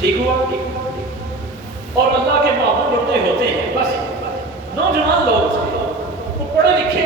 ٹھیک ہوا؟ اور اللہ کے معبود اتنے ہوتے ہیں، بس نوجوان لوگ تھے، وہ پڑھے لکھے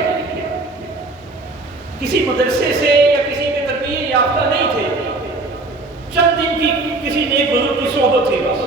کسی مدرسے سے یا کسی میں تربیت یافتہ نہیں تھے، چند دن کی کسی نیک بزرگ کی صحبت تھی بس۔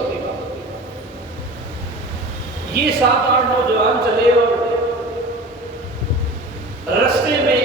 یہ 7-8 نوجوان چلے اور رستے میں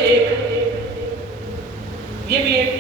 یہ بھی ایک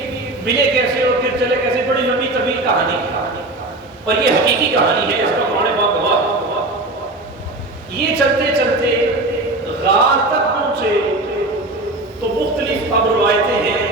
ملے کیسے اور پھر چلے کیسے، بڑی لمبی طویل کہانی ہے اور یہ حقیقی کہانی ہے، اس کا قرآن پاک گواہ۔ یہ چلتے چلتے غار تک پہنچے تو مختلف اب روایتیں ہیں،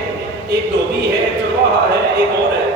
ایک دھوبی ہے، چرواہا ہے، ایک اور ہے۔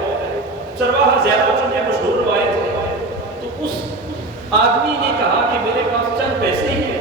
چرواہا زیادہ چونکہ مشہور روایت ہے، تو اس آدمی نے کہا کہ میرے پاس چند پیسے ہیں،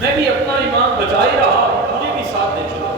میں بھی اپنا ایمان بچا ہی رہا، مجھے بھی ساتھ دے چلا۔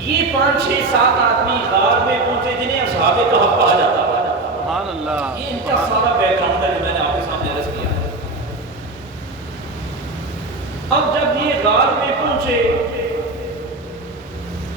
یہ 5 6 7 آدمی غار میں پہنچے جنہیں اصحاب کہف کہا جاتا ہے۔ سبحان اللہ۔ یہ ان کا سارا بیک گراؤنڈ ہے جو میں نے آپ کے سامنے عرض کیا۔ اب جب یہ غار میں پہنچے،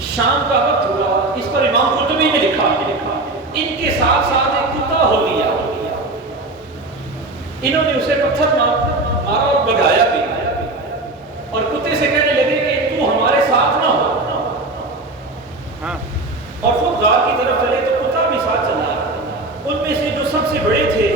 شام کا وقت ہوا، اس پر امام قرطبی نے لکھا ان کے ساتھ ساتھ ایک کتا ہو گیا، انہوں نے اسے پتھر مارا اور بگایا بھی، اور کتے سے کہنے لگے کہ تو ہمارے ساتھ نہ ہو، اور خود غار کی طرف چلے تو کتا بھی ساتھ چلا۔ ان میں سے جو سب سے بڑے تھے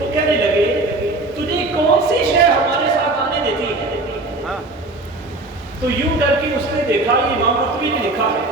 وہ کہنے لگے تجھے کون سی شے ہمارے ساتھ آنے دیتی ہے؟ تو یوں ڈر کے اس نے دیکھا، یہ امام قرطبی نے لکھا ہے،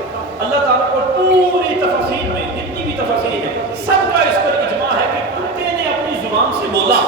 اللہ تعالیٰ کو پوری تفاسیر میں جتنی بھی تفاسیر ہے سب کا اس پر اجماع ہے کہ کتے نے اپنی زبان سے بولا،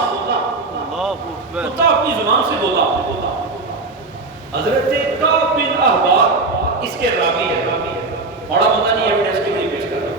کتا اپنی زبان سے بولا۔ حضرت کعب بن احبار اس کے راوی ہے، بڑا پتہ نہیں ایویڈنس کے لیے پیش کر رہا ہوں۔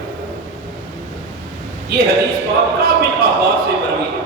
یہ حدیث پاک کعب بن احبار سے مروی ہے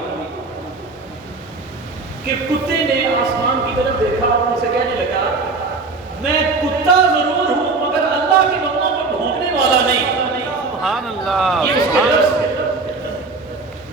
کہ کتے نے آسمان کی طرف دیکھا اور ان سے کہنے لگا میں کتا ضرور ہوں مگر اللہ کے بندوں پر بھونکنے والا نہیں۔ سبحان اللہ۔ یہ اس کے لفظ ہے،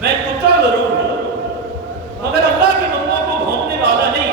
میں کتا ضرور ہوں مگر اللہ کے بندوں کو بھونکنے والا نہیں۔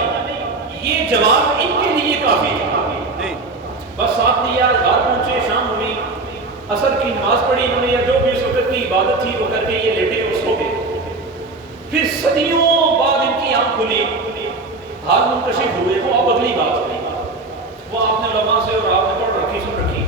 یہ جواب ان کے لیے کافی تھا۔ بس ساتھ دیا، گھر پہنچے، شام ہوئی، عصر کی نماز پڑھی انہوں نے، یا جو بھی اس وقت کی عبادت تھی وہ کر کے یہ لیٹے اور سو گئے۔ پھر صدیوں بعد ان کی آنکھ کھلی، حال منکشف ہوئے، وہ اب اگلی بات ہوئی، وہ آپ نے علماء سے اور آپ نے پڑھ رکھی سن رکھی۔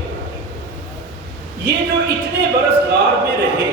یہ جو اتنے برس غار میں رہے،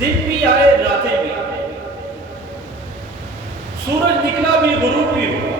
دن بھی آئے راتیں بھی، سورج نکلا بھی غروب بھی ہوا،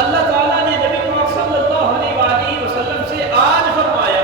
اللہ تعالیٰ نے نبی پاک صلی اللہ علیہ وآلہ وسلم سے آج فرمایا،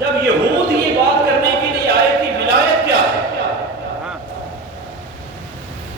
جب یہود یہ بات کرنے کے لیے آئے کہ ولایت کیا ہے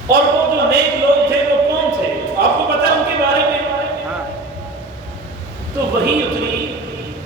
اور وہ جو نیک لوگ تھے وہ کون تھے، آپ کو پتہ ہے ان کے بارے میں، تو وہی اتری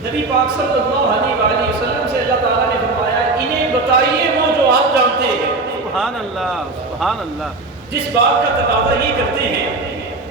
نبی پاک صلی اللہ علیہ وآلہ وسلم سے اللہ تعالیٰ نے فرمایا انہیں بتائیے وہ جو آپ جانتے ہیں۔ سبحان اللہ، سبحان اللہ۔ جس بات کا تقاضا یہ کرتے ہیں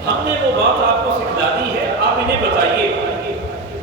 ہم نے وہ بات آپ کو سکھلا دی ہے، آپ انہیں بتائیے۔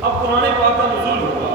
اب قرآن پاک کا نزول ہوا،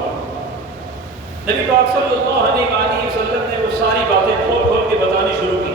نبی پاک صلی اللہ علیہ وآلہ وسلم نے وہ ساری باتیں کھول کھول کے بتانی شروع کی۔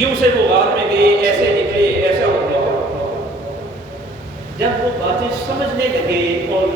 یوں سے وہ غار میں گئے، ایسے نکلے، ایسا ہو گیا۔ جب وہ باتیں سمجھنے لگے اور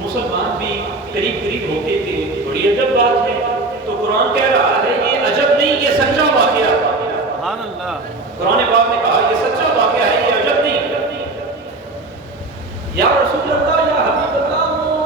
مسلمان بھی قریب قریب ہوتے تھے، بڑی عجب بات ہے، تو قرآن کہہ رہا ہے یہ عجب نہیں، یہ سچا واقعہ ہے۔ سبحان اللہ۔ قرآن پاک نے کہا یہ سچا واقعہ ہے، یہ عجب نہیں۔ یا رسول اللہ، یا حبیب اللہ، وہ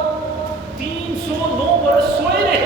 309 برس سوئے رہے،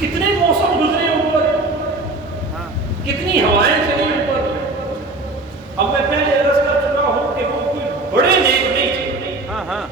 کتنے موسم گزرے اوپر، کتنی ہوائیں چلی اوپر۔ اب میں پہلے عرض کر چکا ہوں کہ وہ کوئی بڑے نیک نہیں تھے،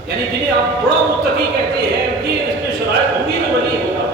یعنی جنہیں آپ بڑا متقی کہتے ہیں، یہ اس میں شرائط ہوں گی تو ولی ہوگا۔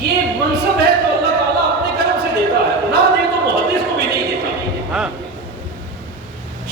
یہ منصب ہے تو اللہ تعالیٰ اپنے کرم سے دیتا ہے، نہ دے تو محدث کو بھی نہیں دیتا،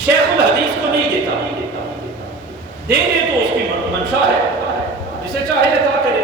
شیخ الحدیث کو نہیں دیتا، دے دے تو اس کی منشا ہے، جسے چاہے عطا کرے۔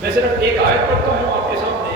میں صرف ایک آیت پڑھتا ہوں آپ کے سامنے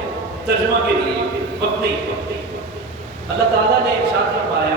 ترجمہ کے لیے، وقت نہیں۔ اللہ تعالیٰ نے ارشاد فرمایا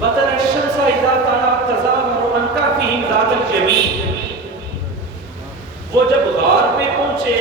وَتَرَى الشَّمْسَ إِذَا طَلَعَتْ تَزَاوَرُ عَنْ كَهْفِهِمْ ذَاتَ الْيَمِينِ۔ وہ جب غار میں پہنچے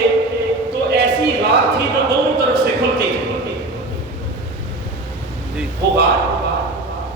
تو ایسی غار تھی جو دونوں طرف سے کھلتی تھی، وہ غار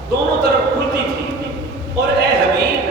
دونوں طرف کھلتی تھی، اور اے حبیب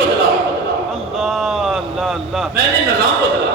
بدلا، اللہ اللہ اللہ میں نے نظام بدلا.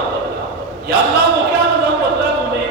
یا اللہ وہ کیا نظام بدلا تم نے؟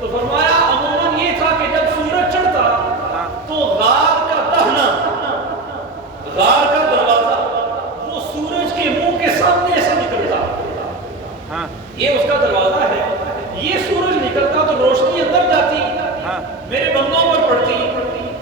تو فرمایا عموماً یہ تھا کہ جب سورج چڑھتا ہاں تو غار کا دہنا، غار کا دروازہ وہ سورج کے منہ کے سامنے سے نکلتا. ہاں یہ اس کا دروازہ ہے. یہ سورج نکلتا تو روشنی اندر جاتی، ہاں میرے بندوں پر پڑتی.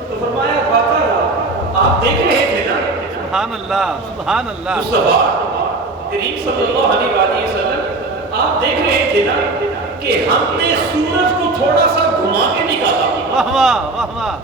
تو فرمایا واقعہ آپ دیکھ رہے تھے نا سبحان اللہ سبحان اللہ مصطفیٰ کریم صلی اللہ علیہ وآلہ وسلم، آپ دیکھ رہے تھے نا کہ ہم نے سورج کو تھوڑا سا گھما کے نکالا. واہ واہ واہ واہ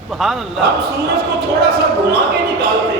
سبحان اللہ ہم سورج کو تھوڑا سا گھما کے نکالتے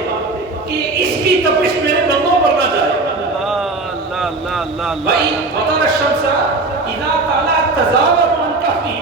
کہ اس کی تپش میرے بندوں پر نہ جائے. اللہ اللہ اللہ اللہ بھائی وطر الشمس اذا طلع تزاور عن كفه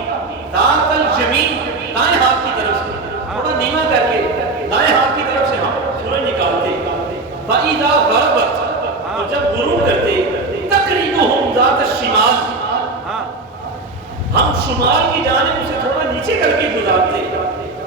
ذات الجمین، دائیں ہاتھ کی طرف سے تھوڑا نیما کر کے دائیں ہاتھ کی طرف سے ہم سورج نکالتے. فاذا غربت، اور جب غروب کرتے تقریبهم ذات الشمال، ہاں ہم شمال کی جانب اسے تھوڑا نیچے کر کے گزارتے.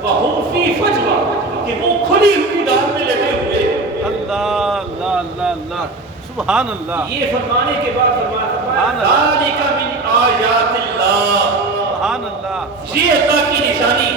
وهم في فجوہ، کہ وہ کھلی ہوئی ڈال میں لگے ہوئے. اللہ اللہ اللہ اللہ سبحان اللہ یہ فرمانے کے بعد فرمایا سبحان اللہ ذالک من آیات اللہ، سبحان اللہ یہ اللہ کی نشانی.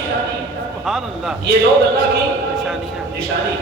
سبحان اللہ یہ لوگ اللہ کی نشانیاں نشانی.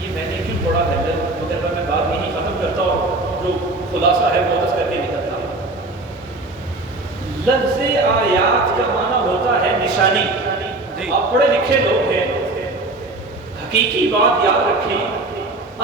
یہ میں نے کیوں پڑھا ہے مگر میں بات یہی ختم کرتا ہوں، جو خلاصہ ہے وہ کر کے نکلتا ہوں. لفظ آیات کا معنی ہوتا ہے نشانی. آپ پڑھے لکھے لوگ ہیں، حقیقی بات یاد رکھیں،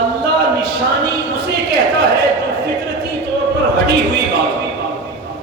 اللہ نشانی اسے کہتا ہے جو فطرتی طور پر ہٹی ہوئی بات،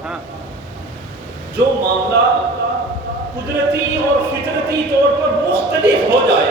ہاں جو معاملہ قدرتی اور فطرتی طور پر مختلف ہو جائے،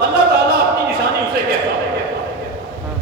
اللہ تعالیٰ اپنی نشانی اسے کہتا ہے. ہاں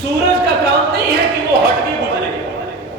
سورج کا کام نہیں ہے کہ وہ ہٹ کے گزرے،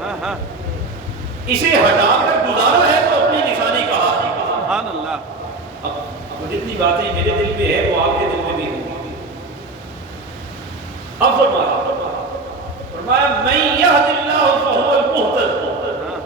ہاں ہاں اسے ہٹا کر گزارا ہے تو اپنی نشانی کہا. سبحان اللہ اب جتنی باتیں میرے دل میں ہے وہ آپ کے دل میں بھی ہوں. اب فرمایا من یہد اللہ فہو المہتد. ہاں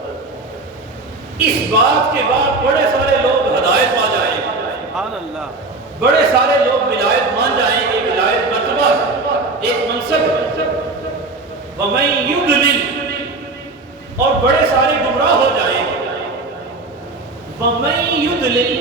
اس بات کے بعد بڑے سارے لوگ ہدایت پا جائیں، سبحان اللہ بڑے سارے لوگ ولایت مان جائیں. ایک ولایت مرتبہ، ایک منصب. ومن یضلل، اور بڑے سارے گمراہ ہو جائیں. ومن یضلل،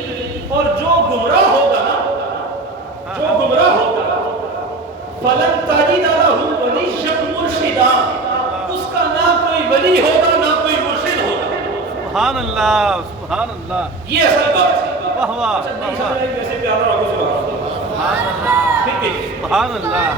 اور جو گمراہ ہوگا نا، جو گمراہ ہوگا، فلن تجد له ولیا مرشدا، اس کا نہ کوئی ولی ہوگا نہ کوئی مرشد ہوگا. سبحان اللہ سبحان اللہ یہ اصل بات ہے. واہ واہ اچھا نہیں واہ سمجھ ویسے پیارا آپ کو سبحان اللہ ٹھیک ہے. سبحان اللہ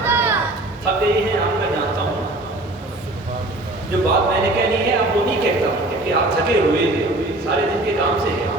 تھک گئی ہیں آپ، میں جانتا ہوں. جو بات میں نے کہنی ہے اب وہ نہیں کہتا کہ آپ تھکے ہوئے تھے، سارے دن کے کام سے ہیں.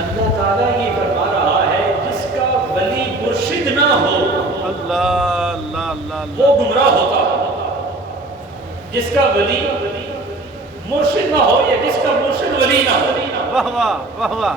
اللہ تعالیٰ یہ فرما رہا ہے جس کا ولی مرشد نہ ہو اللہ اللہ اللہ وہ گمراہ ہوتا. جس کا ولی مرشد نہ ہو یا جس کا مرشد ولی نہ ہو. واہ واہ واہ واہ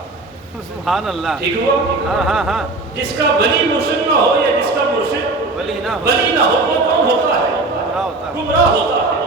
سبحان اللہ ٹھیک ہوا؟ ہاں ہاں ہاں جس کا ولی مرشد نہ ہو یا جس کا مرشد ولی نہ ہو ولی نہ ہو وہ کون ہوتا ہے؟ گمراہ ہوتا ہے. گمراہ ہوتا ہے.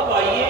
اب آئیے،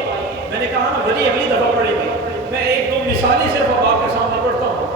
میں نے کہا نا ولی اگلی دفعہ پڑھیں گے، میں ایک دو مثالیں صرف اب آپ کے سامنے پڑھتا ہوں.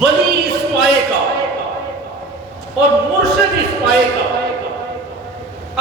ولی اس پائے کا اور مرشد اس پائے کا،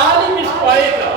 عالم اس پائے کا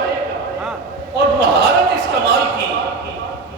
ہاں اور مہارت اس کمال کی،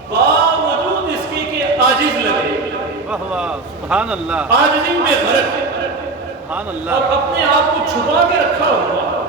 باوجود اس کے کہ عاجز لگے، واہ واہ سبحان اللہ عاجزی میں غرق سبحان اور اللہ اپنے آپ کو چھپا کے رکھا ہوا،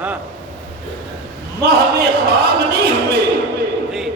ہاں محو خواب نہیں ہوئے، جی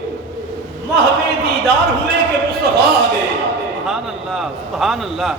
محو دیدار ہوئے کہ مصطفیٰ آ گئے. سبحان اللہ سبحان اللہ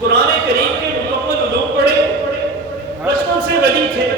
قرآن کریم کے مکمل علوم پڑھے، بچپن سے ولی تھے،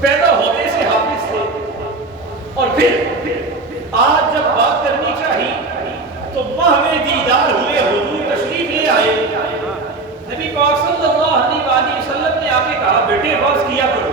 پیدا ہونے سے حافظ تھے، اور پھر آج جب بات کرنی چاہیے تو محو دیدار ہوئے، حضور تشریف لے آئے. نبی پاک صلی اللہ علیہ وسلم نے آ کے کہا بیٹے باز کیا کرو.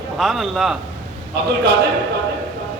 سبحان اللہ عبد القادر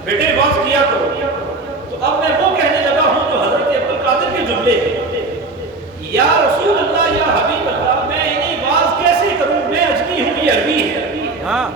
بیٹے باز کیا کرو. تو اب میں وہ کہنے لگا ہوں جو حضرت عبد القادر کے جملے ہیں، یا رسول اللہ یا حبیب اللہ، میں انہیں باز کیسے کروں، میں اجمی ہوں، یہ عربی ہے، ہاں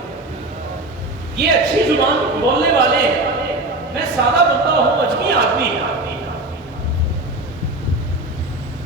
یہ اچھی زبان بولنے والے ہیں، میں سادہ بندہ ہوں، اجمی آدمی ہوں.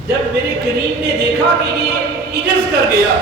جب میرے کریم نے دیکھا کہ یہ عجز کر گیا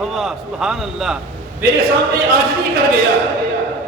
واہ واہ سبحان اللہ میرے سامنے عاجزی کر گیا،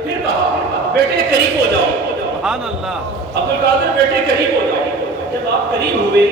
پھر کہا بیٹے قریب ہو جاؤ، سبحان اللہ عبد القادر بیٹے قریب ہو جاؤ۔ جب آپ قریب ہوئے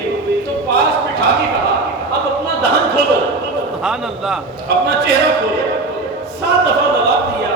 تو پاس بٹھا کے کہا اب اپنا دہن کھولو، سبحان اللہ اپنا چہرہ کھولو، 7 دفعہ جواب دیا،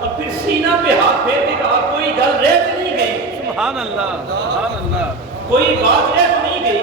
اور پھر سینہ پہ ہاتھ پھیر کے کہا کوئی گل رہ تو نہیں گئی، سبحان اللہ سبحان اللہ کوئی بات رہ تو نہیں گئی۔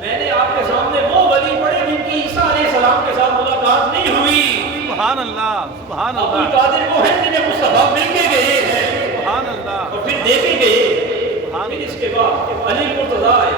میں نے آپ کے سامنے وہ ولی پڑھے جن کی عیسیٰ علیہ السلام کے ساتھ ملاقات نہیں ہوئی، سبحان اللہ سبحان عبد اللہ القادر وہ ہیں جنہیں مصطفیٰ مل کے گئے ہیں سبحان اللہ اور پھر دے کے گئے۔ پھر اس کے بعد علی مرتضیٰ آئے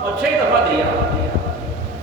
اور 6 دفعہ دیا۔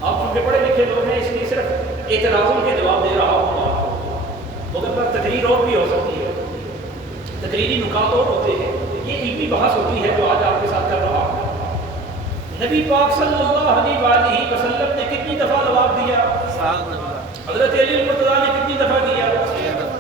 آپ چونکہ پڑھے لکھے لوگ ہیں اس لیے صرف اعتراضوں کے جواب دے رہا ہوں آپ کو، مگر تقریر اور بھی ہو سکتی ہے، تقریری نکات اور ہوتے ہیں، یہ علمی بحث ہوتی ہے جو آج آپ کے ساتھ کر رہا ہوں۔ نبی پاک صلی اللہ علیہ وآلہ وسلم نے کتنی دفعہ جواب دیا؟ حضرت علی مرتضیٰ نے کتنی دفعہ دیا؟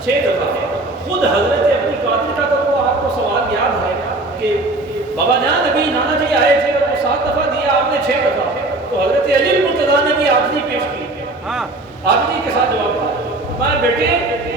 6 دفعہ۔ خود حضرت عبد القادر کا تو آپ کو سوال یاد ہے کہ بابا جان نبی نانا جی آئے تھے اور وہ 7 دفعہ دیا، آپ نے 6 دفعہ، تو حضرت علی مرتضیٰ نے بھی عاجزی پیش کی، عاجزی کے ساتھ جواب دیا۔ ہمارے بیٹے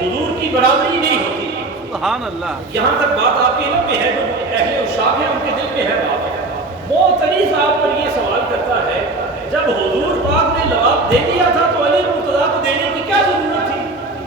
حضور کی برابری نہیں ہوتی، سبحان اللہ یہاں تک بات آپ کے علم میں ہے، جو اہل ارشاد ہیں ان کے دل میں ہے بات۔ معترض آپ پر یہ سوال کرتا ہے جب حضور پاک نے جواب دے دیا تھا تو علی مرتضیٰ کو دینے کی کیا ضرورت تھی؟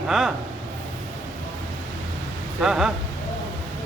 ہاں ہاں ہاں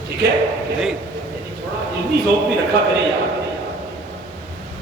ٹھیک ہے، تھوڑا علمی ذوق بھی رکھا کرے یار،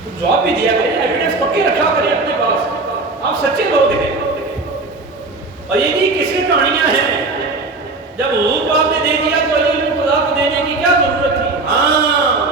کچھ جواب بھی دیا کرے، ایویڈنس پکے رکھا کرے اپنے پاس، آپ سچے لوگ ہیں۔ اور یہ نہیں کسی کہانیاں ہیں، جب حضور پاک نے دے دیا تو علی مرتضیٰ کو دینے کی کیا ضرورت تھی؟ ہاں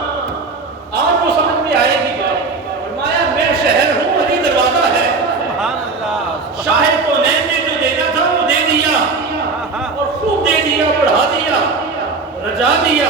آج وہ سمجھ میں آئے گی بات۔ فرمایا میں شہر ہوں، علی دروازہ ہے، سبحان اللہ شاہ کونین نے جو دینا تھا وہ دے دیا اور خوب دے دیا، بڑھا دیا، رجا دیا۔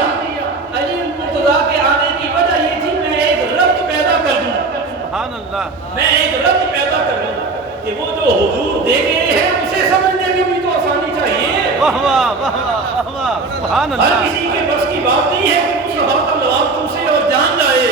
علی مرتضیٰ کے آنے کی وجہ یہ تھی میں ایک ربط پیدا کر دوں، سبحان اللہ میں ایک ربط پیدا کر دوں کہ وہ جو حضور دے گئے ہیں اسے سمجھنے میں بھی تو آسانی چاہیے۔ واہ واہ واہ واہ واہ سبحان ہر اللہ کسی کے بس کی بات نہیں ہے کہ مصطفیٰ کا لواب تم سے اور جان جائے۔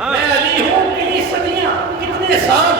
میں علی ہوں، کتنی صدیاں کتنے سال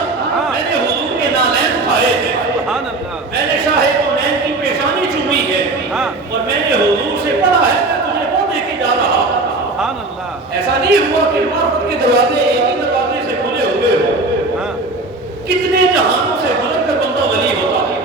میں نے حضور کے نالین اٹھائے ہیں، سبحان اللہ میں نے شاہ کونین کی پیشانی چومی ہے اور میں نے حضور سے پڑھا ہے میں تجھے وہ دے کے جا رہا ہوں۔ سبحان اللہ ایسا نہیں ہوا کہ معرفت کے دروازے ایک ہی دروازے سے کھلے ہوئے ہو، کتنے جہانوں سے گزر کر بندہ ولی ہوتا ہے۔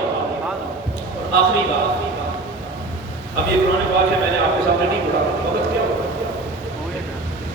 آخری بات، اب یہ قرآن پاک ہے، میں نے آپ کے سامنے نہیں پڑھا، وقت کیا ہوگا؟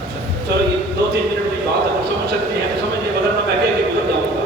اچھا چلو یہ 2-3 منٹ کی بات اگر سمجھ سکتے ہیں تو سمجھ لیں، ورنہ میں کہہ کے گزر جاؤں گا۔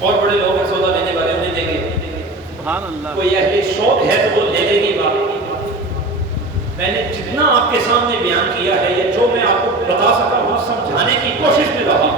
اور بڑے لوگ ہیں سودا لینے والے، انہیں دیں گے، سبحان اللہ کوئی اہل شوق ہے تو وہ لے لے گی بات۔ میں نے جتنا آپ کے سامنے بیان کیا ہے، یہ جو میں آپ کو بتا سکا ہوں سمجھانے کی کوشش میں رہا ہوں،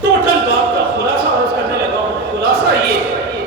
ٹوٹل بات کا خلاصہ عرض کرنے لگا ہوں۔ خلاصہ یہ ہے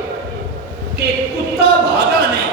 کہ کتا بھاگا نہیں،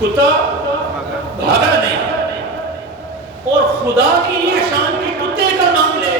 کتا بھاگا نہیں، اور خدا کی یہ شان کی کتے کا نام لے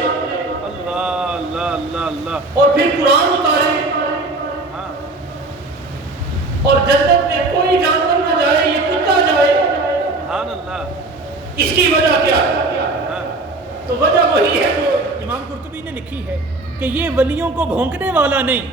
اللہ اللہ اللہ اللہ اور پھر قرآن اتارے اور جنت میں کوئی جانور نہ جائے، یہ کتا جائے۔ سبحان اللہ اس کی وجہ کیا ہے؟ تو وجہ وہی ہے جو امام قرطبی نے لکھی ہے کہ یہ ولیوں کو بھونکنے والا نہیں،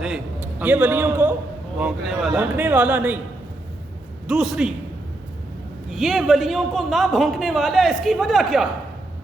جی یہ ولیوں کو بھونکنے والا نہیں۔ دوسری، یہ ولیوں کو نہ بھونکنے والا ہے، اس کی وجہ کیا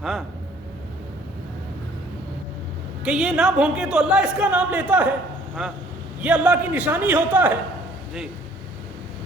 ہے؟ کہ یہ نہ بھونکے تو اللہ اس کا نام لیتا ہے، یہ اللہ کی نشانی ہوتا ہے۔ جی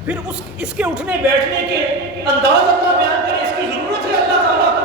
پھر اس کے اٹھنے بیٹھنے کے انداز اللہ بیان کرے، اس کی ضرورت ہے اللہ تعالیٰ کو۔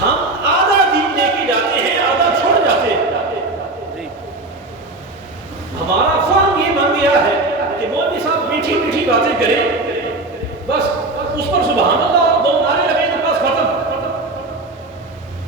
ہم آدھا دین لے کے جاتے ہیں، آدھا چھوڑ جاتے ہیں۔ ہمارا فہم یہ بن گیا ہے کہ مولوی صاحب میٹھی میٹھی باتیں کریں، بس اس پر سبحان اللہ اور 2 نعرے لگے تو بس ختم۔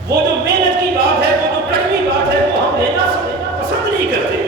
وہ جو محنت کی بات ہے، وہ جو کڑوی بات ہے، وہ ہم لینا پسند نہیں کرتے۔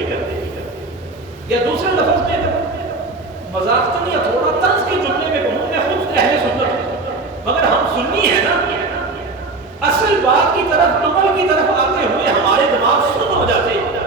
یا دوسرے لفظ میں مذاقتاً یا تھوڑا طنز کے جملے میں کہوں، میں خود اہل سنت ہوں، مگر ہم سنی ہیں نا، اصل بات کی طرف، عمل کی طرف آتے ہوئے ہمارے دماغ سن ہو جاتے ہیں۔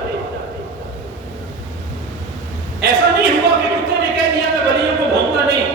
ایسا نہیں ہوا کہ کتے نے کہہ دیا میں ولیوں کو بھونکتا نہیں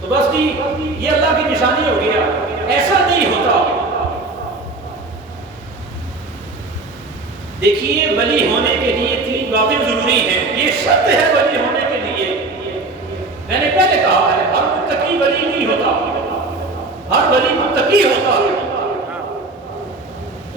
تو بس جی یہ اللہ کی نشانی ہو گیا، ایسا نہیں ہوتا۔ دیکھیے ولی ہونے کے لیے 3 باتیں ضروری ہیں، یہ شرط ہے ولی ہونے کے لیے۔ میں نے پہلے کہا ہے ہر متقی ولی نہیں ہوتا، ہر ولی متقی ہوتا ہے،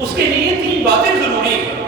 اس کے لیے 3 باتیں ضروری ہیں۔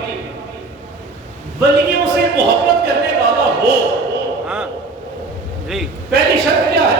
ولیوں سے محبت کرنے والا ہو، جی پہلی شرط کیا ہے؟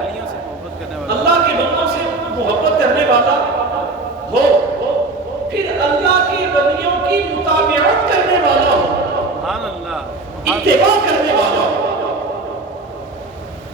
ولیوں سے محبت کرنے والا، اللہ کے بندوں سے محبت کرنے والا ہو، پھر اللہ کے ولیوں کی مطابقت کرنے والا ہو، سبحان اللہ، اتباع کرنے والا ہو۔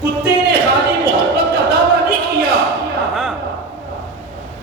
کتے نے خالی محبت کا دعویٰ نہیں کیا،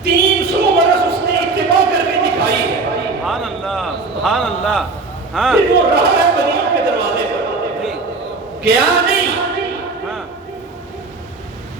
300 برس اس نے اتباع کر کے دکھائی ہے، سبحان اللہ، سبحان اللہ، پھر وہ رہا ہے ولیوں کے دروازے پر، گیا نہیں۔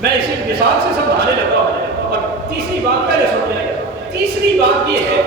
میں اسی مثال سے سمجھانے لگا ہوں، اور تیسری بات پہلے سن لیں۔ تیسری بات یہ ہے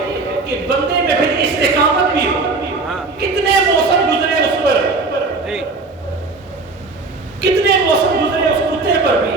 کہ بندے میں پھر استقامت بھی ہو۔ کتنے موسم گزرے اس پر، کتنے موسم گزرے اس کتے پر بھی،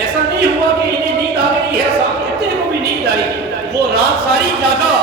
ایسا نہیں ہوا کہ انہیں نیند آ گئی ہے، ساتھ کتے کو بھی نیند آئی، وہ رات ساری جاگا،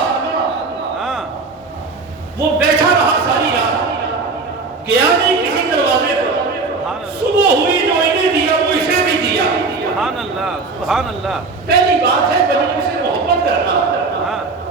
وہ بیٹھا رہا ساری رات، گیا نہیں کسی دروازے پر۔ صبح ہوئی جو انہیں دیا وہ اسے بھی دیا۔ سبحان اللہ، سبحان اللہ۔ پہلی بات ہے ولیوں سے محبت کرنا،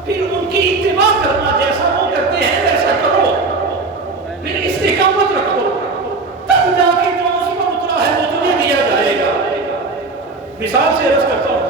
پھر ان کی اتباع کرنا، جیسا وہ کرتے ہیں ویسا کرو، پھر استقامت رکھو، تب جا کے جو اس پر اترا ہے وہ تمہیں دیا جائے گا۔ مثال سے عرض کرتا ہوں،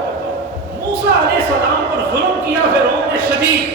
موسیٰ علیہ السلام پر ظلم کیا فرعون نے شدید،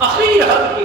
اخیر حد کی،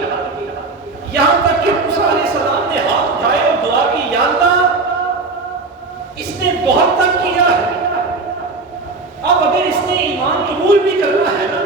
یہاں تک کہ موسیٰ علیہ السلام نے ہاتھ اٹھائے اور دعا کی، یا اللہ اس نے بہت تک کیا ہے، اب اگر اس نے ایمان قبول بھی کرنا ہے نا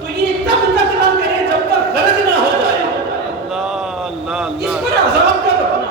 تو یہ تب تک نہ کرے جب تک غرق نہ ہو جائے۔ اللہ اللہ اللہ، اس پر عذاب کا رکھنا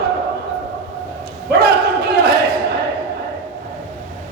بڑا کم کیا ہے اس نے،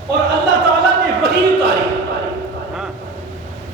اور اللہ تعالیٰ نے وحی اتاری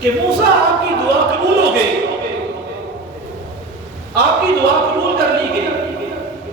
کہ موسیٰ آپ کی دعا قبول ہو گئی، آپ کی دعا قبول کر لی گئی۔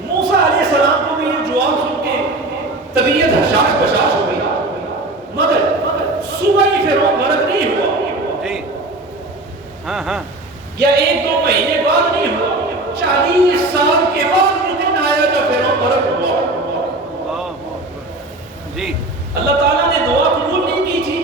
موسیٰ علیہ السلام کو بھی یہ جواب سن کے طبیعت حشاش بشاش ہو گئی، مگر صبح ہی فرعون غرق نہیں ہوا، جی یا 1-2 مہینے بعد نہیں ہوا، 40 سال کے بعد یہ دن آیا جب فرعون غرق ہوا۔ جی اللہ تعالیٰ نے دعا قبول نہیں کی تھی،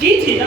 کی تھی نا۔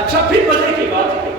اچھا پھر مزے کی بات ہے،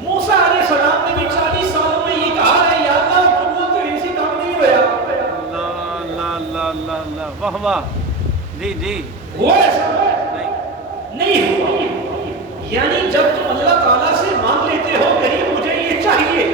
موسیٰ علیہ السلام نے بھی 40 سالوں میں یہ کہا ہے، یا اللہ قبول تو اسی کام نہیں ہوا۔ اللہ اللہ اللہ اللہ، واہ واہ، جی جی، ہوا ایسا نہیں ہوا۔ یعنی جب تم اللہ تعالیٰ سے مانگ لیتے ہو کہ مجھے یہ چاہیے،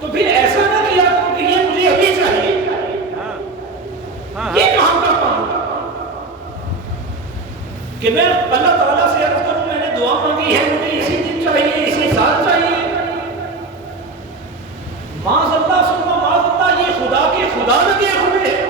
تو پھر ایسا نہ کیا کہ یہ مجھے ابھی چاہیے، یہ کہاں کا کام کہ میں اللہ تعالیٰ سے عرض کروں میں نے دعا مانگی ہے مجھے اسی دن چاہیے، اسی سال چاہیے۔ معاذ اللہ ثم معاذ اللہ، یہ خدا کے خدا لگے ہوئے ہیں،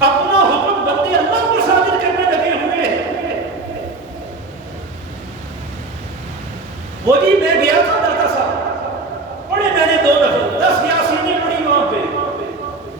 اپنا حکم بندے اللہ پر صادر کرنے لگے ہوئے ہیں۔ وہ جی میں گیا تھا درگاہ صاحب، پڑھے میں نے 2 نفل 10 یاسینیں پڑھی وہاں پہ،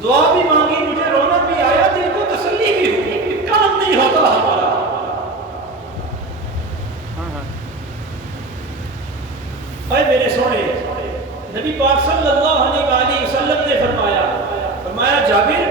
دعا بھی مانگی، مجھے رونق بھی آیا، دل کو تسلی بھی ہوئی، کام نہیں ہوتا ہمارا۔ اے میرے سونے نبی پاک صلی اللہ علیہ وآلہ وسلم نے فرمایا جابر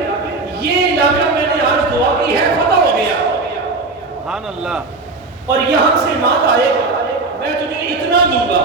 یہ علاقہ میں نے آج دعا کی ہے فتح ہو گیا، سبحان اللہ، اور یہاں سے مال آئے گا، میں تجھے اتنا دوں گا،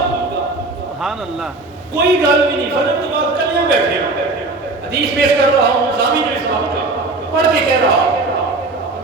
سبحان اللہ، کوئی گل بھی نہیں۔ فجر کے بعد کل یہاں بیٹھے حدیث پیش کر رہا ہوں، ضابط جو اسلام کا پڑھ کے کہہ رہا ہوں،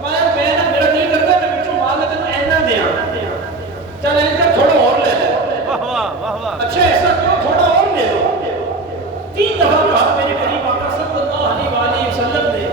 میں نا میرا دل کرتا ہے میں بچوں مال تینوں اینا دیا، چل اینا تھوڑا اور لے لے، واہ واہ واہ واہ، اچھا ایسا کیوں تھوڑا اور لے لو۔ 3 دفعہ کہا میرے قریب آقا صلی اللہ علیہ وآلہ وسلم نے،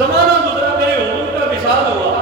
زمانہ گزرا میرے حضور کا وصال ہوا،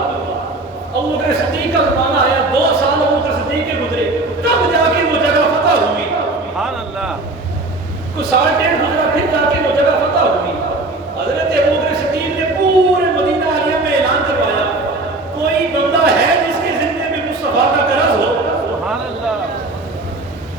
ابو بکر صدیق کا زمانہ آیا، 2 سال ابو بکر صدیق کے گزرے، تب جا کے وہ جگہ فتح ہوئی۔ سبحان اللہ، کچھ سال 1.5 گزرا پھر جا کے وہ جگہ فتح ہوئی۔ حضرت ابو بکر صدیق نے پورے مدینہ عالیہ میں اعلان کروایا، کوئی بندہ ہے جس کے ذمے میں مصطفیٰ کا قرض ہو، سبحان اللہ،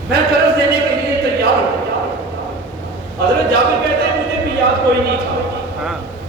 میں قرض دینے کے لیے تیار ہوں۔ حضرت جابر کہتے ہیں مجھے بھی یاد کوئی نہیں تھا،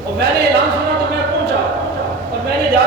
اور میں نے اعلان سنا تو میں پہنچا، اور میں نے جا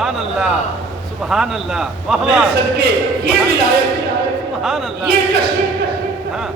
سبحان اللہ سبحان اللہ واہ میں واہ صدقے یہ ولایت سبحان اللہ یہ کشف ہاں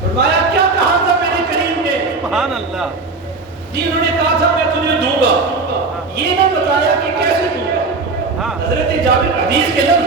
فرمایا کیا کہا تھا میرے کریم نے سبحان اللہ جی انہوں نے کہا تھا میں تجھے دوں گا یہ نہ بتایا کہ کیسے دوں گا ہاں حضرت جابر حدیث کے لفظ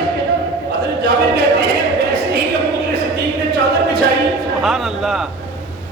حضرت جابر کہتے ہیں ویسے ہی ابو بکر صدیق نے چادر بچھائی سبحان اللہ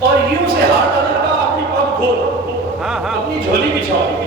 اور یوں سے ہاتھ ڈالا کہا اپنی پگ کھول ہاں ہاں اپنی جھولی بچھاؤ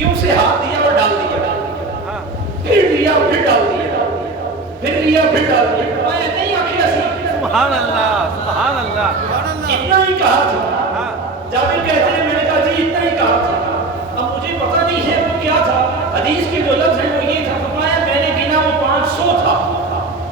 یوں سے ہاتھ دیا اور ڈال دیا ہاں پھر لیا پھر ڈال دیا پھر لیا پھر ڈال دیا فرمایا نہیں آخر ایسی سبحان اللہ سبحان اللہ اتنا ہی کہا تھا ہاں جابر کہتے ہیں میں نے کہا جی اتنا ہی کہا تھا اب مجھے پتہ نہیں ہے وہ کیا تھا حدیث کے جو لفظ ہیں وہ یہ تھا فرمایا میں نے گنا وہ 500 تھا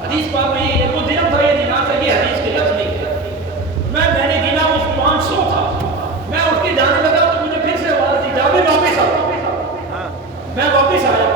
حدیث پاک میں یہ وہ درہم تھا یہ دینار تھا یہ حدیث کے لفظ نہیں تھے میں نے گنا وہ 500 تھا میں اٹھ کے جانے لگا تو مجھے پھر سے آواز دی جابر واپس آ ہاں میں واپس آیا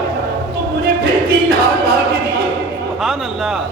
تو مجھے پھر 3 ہاتھ ڈال کے دیے سبحان اللہ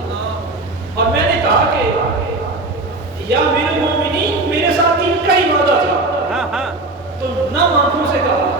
اور میں نے کہا کہ یا میرے مومنین میرے ساتھ ان کا ہی وعدہ تھا ہاں ہاں تو نہ آنکھوں سے کہا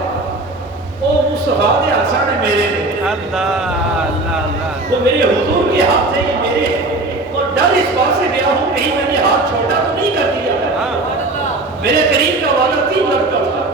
او مصطفیٰ دے حسن ہے میرے اللہ اللہ اللہ وہ میرے حضور کے ہاتھ سے یہ میرے ہیں اور ڈر اس بات سے گیا ہوں کہیں میں نے ہاتھ چھوٹا تو نہیں کر دیا ہاں میرے کریم کا وعدہ 3 لاکھ کا تھا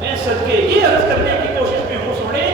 میں صدقے یہ عرض کرنے کی کوشش میں ہوں سنیں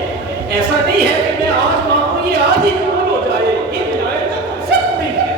ایسا نہیں ہے کہ میں آج مانگوں یہ آج ہی قبول ہو جائے یہ ولایت کا کنسپٹ نہیں ہے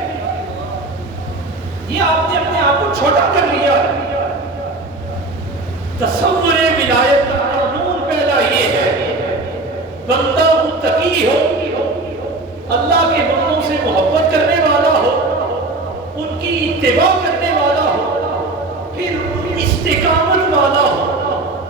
یہ آپ نے اپنے آپ کو چھوٹا کر لیا ہے تصور ولایت کا قانون پہلا یہ ہے بندہ متقی ہو اللہ کے بندوں سے محبت کرنے والا ہو ان کی اتباع کرنے والا ہو پھر استقامت والا ہو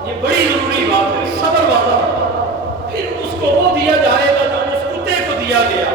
یہ بڑی ضروری بات ہے صبر والا ہو پھر اس کو وہ دیا جائے گا جو اس کتے کو دیا گیا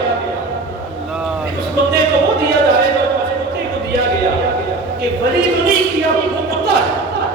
پھر اس بندے کو وہ دیا جائے گا جو اس کتے کو دیا گیا کہ ولی تو نہیں کیا وہ کتا ہے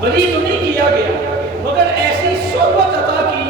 ولی تو نہیں کیا گیا مگر ایسی صحبت عطا کی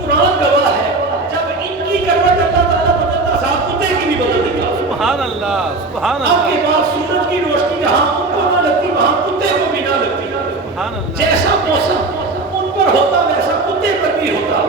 قرآن گواہ ہے جب ان کی کروٹ اللہ تعالیٰ بدلتا صاحب کتے کی بھی بدل دیتا سبحان اللہ سبحان اب اللہ کے بعد سورج کی روشنی جہاں ان کو نہ لگتی وہاں کتے کو بھی نہ لگتی سبحان اللہ جیسا موسم ان پر ہوتا ویسا کتے پر بھی ہوتا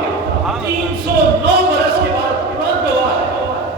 309 برس کے بعد قرآن گواہ ہے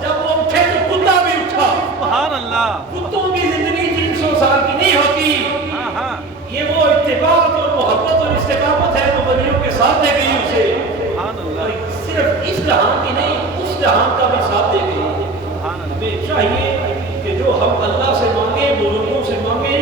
جب وہ اٹھے تو کتا بھی اٹھا سبحان اللہ کتوں کی زندگی 300 سال کی نہیں ہوتی ہاں ہاں یہ وہ اتباع اور محبت اور استقامت ہے جو ولیوں کے ساتھ دے گئی اسے سبحان اللہ اور صرف اس جہان کی نہیں اس جہان کا بھی ساتھ دے گئی سبحان اللہ ہمیں چاہیے کہ جو ہم اللہ سے مانگیں بزرگوں سے مانگیں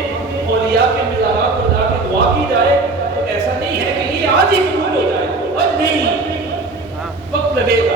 اولیاء کے مزارات پر جا کے دعا کی جائے تو ایسا نہیں ہے کہ یہ آج ہی قبول ہو جائے اور نہیں ہاں وقت لگے گا